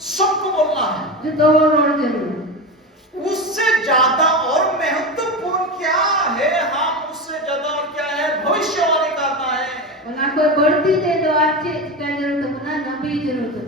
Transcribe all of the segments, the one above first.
सबको बोलना है। जुतो रोड जरूर उससे ज्यादा और महत्वपूर्ण क्या है? हम उससे ज्यादा और क्या है? भविष्यवाणी करना है। वना कोई बढ़ती दे दो अच्छे क्या जरूरत है ना नबी जरूरत है।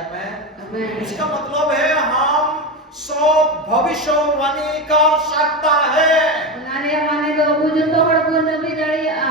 आमेन। आमेन। इसका मतलब है हम सब भविष्यवाणी कर सकता है। वनारे माने दो बुझतो हड़को नबी दड़ी आ।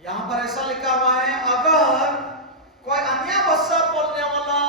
यहाँ पर ऐसा लिखा हुआ है, अगर कोई अन्य भाषा बोलने वाला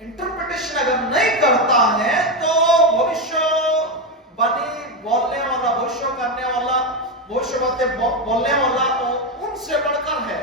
इंटरप्रिटेशन अगर नहीं करता है तो भविष्यवाणी बोलने वाला, भविष्य करने वाला, भविष्य बातें बोलने वाला उनसे बढ़कर है।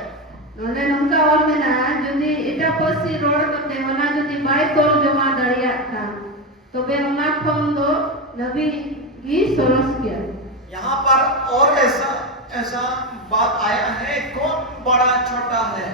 नोने नंका और में ना जुदी इटा पसी रोड करते वना जुदी बाई तोल जमा दड़िया था तो बे वना फोन दो नबी की सोरस किया। यहाँ पर और ऐसा बात आया है, कौन बड़ा छोटा है?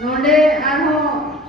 नोने आनो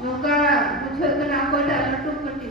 नोका मुझे कना कोई लट्टू कटी।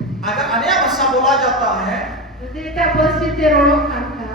अगर अन्य भाषा बोला जाता है जुदी इटा पसी ते रोड करता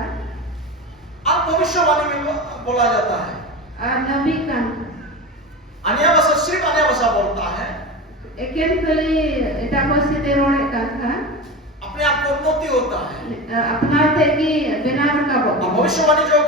अब भविष्यवाणी में बोला जाता है। नबी कान अन्य भाषा सिर्फ अन्य भाषा बोलता है, एकेन कली इटा पसी ते रोड करता अपने आप को उन्नति होता है। अपना थे कि बिना का और भविष्यवाणी जो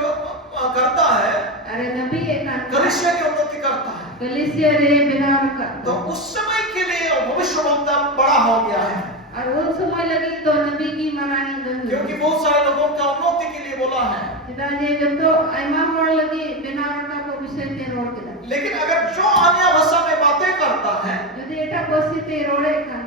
करता है अरे नबी एक कलीसिया की उन्नति करता है। कलीसिया रे बिना का तो उस समय के लिए भविष्यवक्ता बड़ा हो गया है, और उस समय लगी तो नबी की मरानी दंग क्योंकि बहुत सारे लोगों का उन्नति के लिए बोला है। जिदा जे जब तो ऐमा मोड़ लगी बिना का को विषय ते रोड के लेकिन अगर जो अन्य भाषा में बातें करता है यदि एटा पसी ते रोडे कान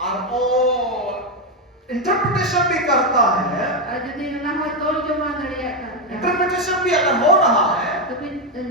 और वो इंटरप्रिटेशन भी करता है, यदि ना हो तोल जमा दड़िया कान इंटरप्रिटेशन भी अगर हो रहा है तो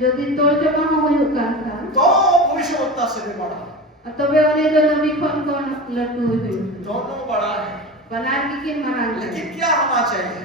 यदि तोल जमा हो कान तो भविष्यवक्ता से भी बड़ा है। तो वे वाले जो नबी फोन को लड्डू हुई दोनों बड़ा है। बना की मरानी लेकिन क्या होना चाहिए?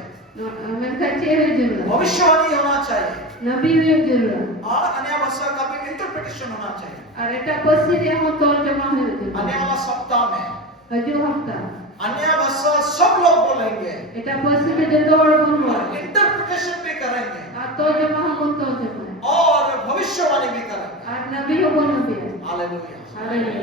मैं कच्चे हुई जरूर भविष्यवाणी होना चाहिए नबी हुई जरूर और अन्य भाषा का भी इंटरप्रिटेशन होना चाहिए। और एटा पसी रे हो तोल जमा हुई अन्य वाला सप्ताह में हजू हफ्ता अन्य भाषा सब लोग बोलेंगे एटा पसी के जतो और बोल और इंटरप्रिटेशन भी करेंगे आ तो जमा हो तो जमा और भविष्यवाणी भी करेंगे। आज नबी हो बोल नबी हालेलुया। हालेलुया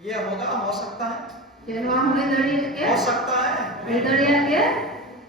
ये होगा, हो सकता है, जेनवा हमने दड़ी के हो सकता है, ए दड़िया के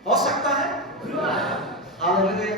हो सकता है। हालेलुया।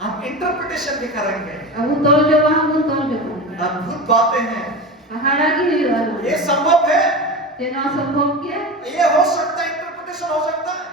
हम इंटरप्रिटेशन भी करेंगे। अब तोल जमा हम तोल जमा अद्भुत बातें हैं, हाड़ा की हुई वाला ये संभव है, जेना संभव के ये हो सकता है, इंटरप्रिटेशन हो सकता है।